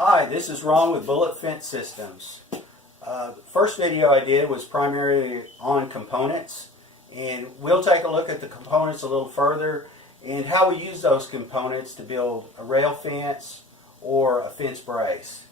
Hi, this is Ron with Bullet Fence Systems. The first video I did was primarily on components, and we'll take a look at the components a little further and how we use those components to build a rail fence or a fence brace.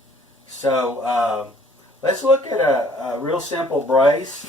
So let's look at a real simple brace.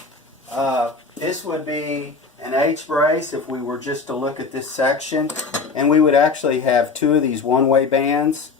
This would be an H brace if we were just to look at this section, and we would actually have two of these one-way bands.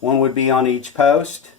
One would be on each post.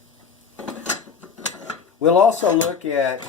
We'll also look at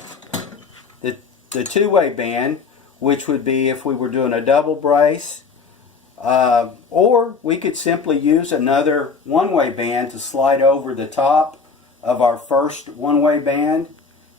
the two-way band, which would be if we were doing a double brace, or we could simply use another one-way band to slide over the top of our first one-way band,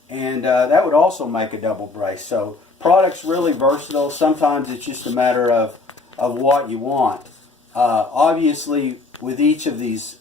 and that would also make a double brace. So product's really versatile. Sometimes it's just a matter of what you want. Obviously, with each of these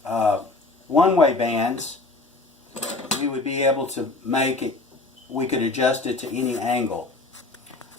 one-way bands, we would be able to make it, we could adjust it to any angle.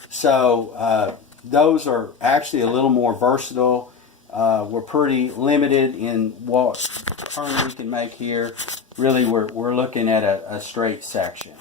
So those are actually a little more versatile. We're pretty limited in what turn we can make here. Really, we're looking at a straight section.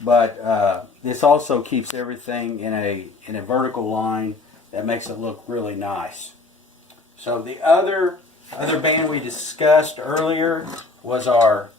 But this also keeps everything in a vertical line that makes it look really nice. So the other band we discussed earlier was our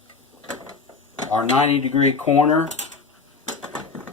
90-degree corner,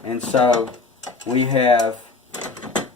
and so we have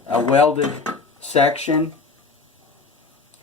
a welded section,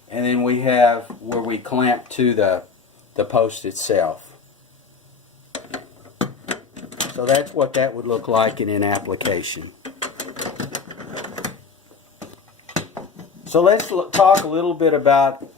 and then we have where we clamp to the post itself. So that's what that would look like in an application. So let's talk a little bit about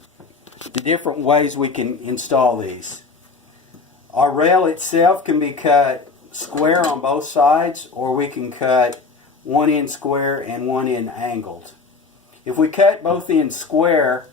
the different ways we can install these. Our rail itself can be cut square on both sides, or we can cut one end square and one end angled. If we cut both ends square,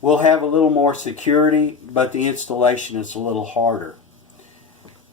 we'll have a little more security, but the installation is a little harder.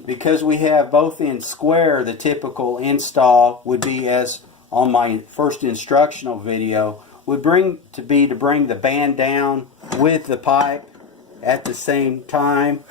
Because we have both ends square, the typical install would be, as on my first instructional video, would bring the band down with the pipe at the same time,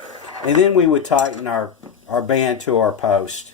and then we would tighten our band to our post.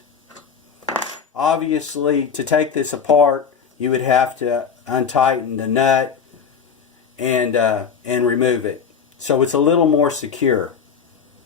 Obviously, to take this apart, you would have to untighten the nut and remove it. So it's a little more secure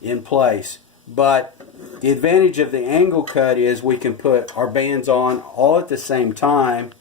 in place. But the advantage of the angle cut is we can put our bands on all at the same time.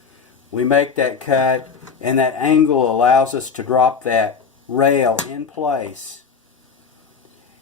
We make that cut, and that angle allows us to drop that rail in place.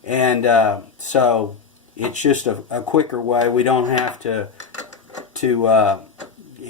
And so it's just a quicker way. We don't have to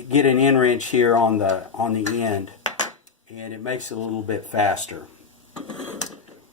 get an end wrench here on the end, and it makes it a little bit faster.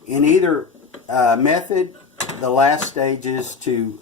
In either method, the last stage is to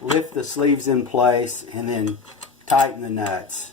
lift the sleeves in place and then tighten the nuts.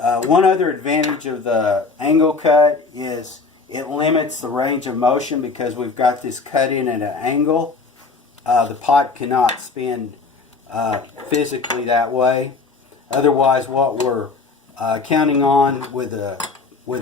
One other advantage of the angle cut is it limits the range of motion because we've got this cut in at an angle. The pipe cannot spin physically that way. Otherwise, what we're counting on with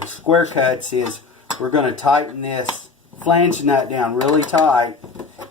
square cuts is we're going to tighten this flange nut down really tight,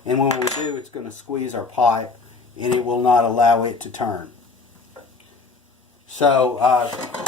and when we do, it's going to squeeze our pipe and it will not allow it to turn. So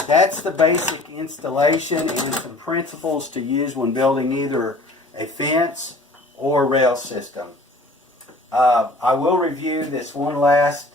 that's the basic installation and some principles to use when building either a fence or rail system. I will review this one last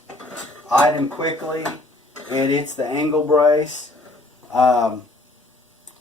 item quickly, and it's the angle brace.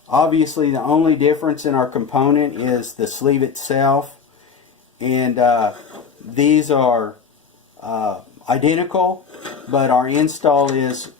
Obviously, the only difference in our component is the sleeve itself, and these are identical, but our install is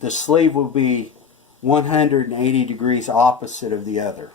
the sleeve will be 180 degrees opposite of the other,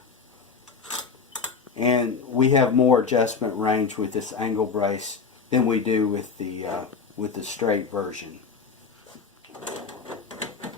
and we have more adjustment range with this angle brace than we do with the straight version.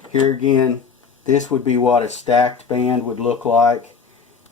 Here again, this would be what a stacked band would look like,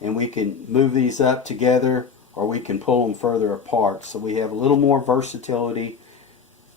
and we can move these up together or we can pull them further apart. So we have a little more versatility,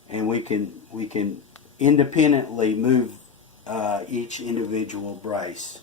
and we can independently move each individual brace.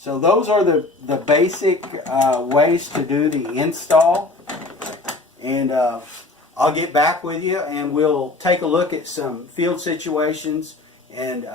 So those are the basic ways to do the install. And I'll get back with you and we'll take a look at some field situations and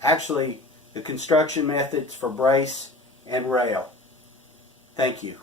actually the construction methods for brace and rail. Thank you.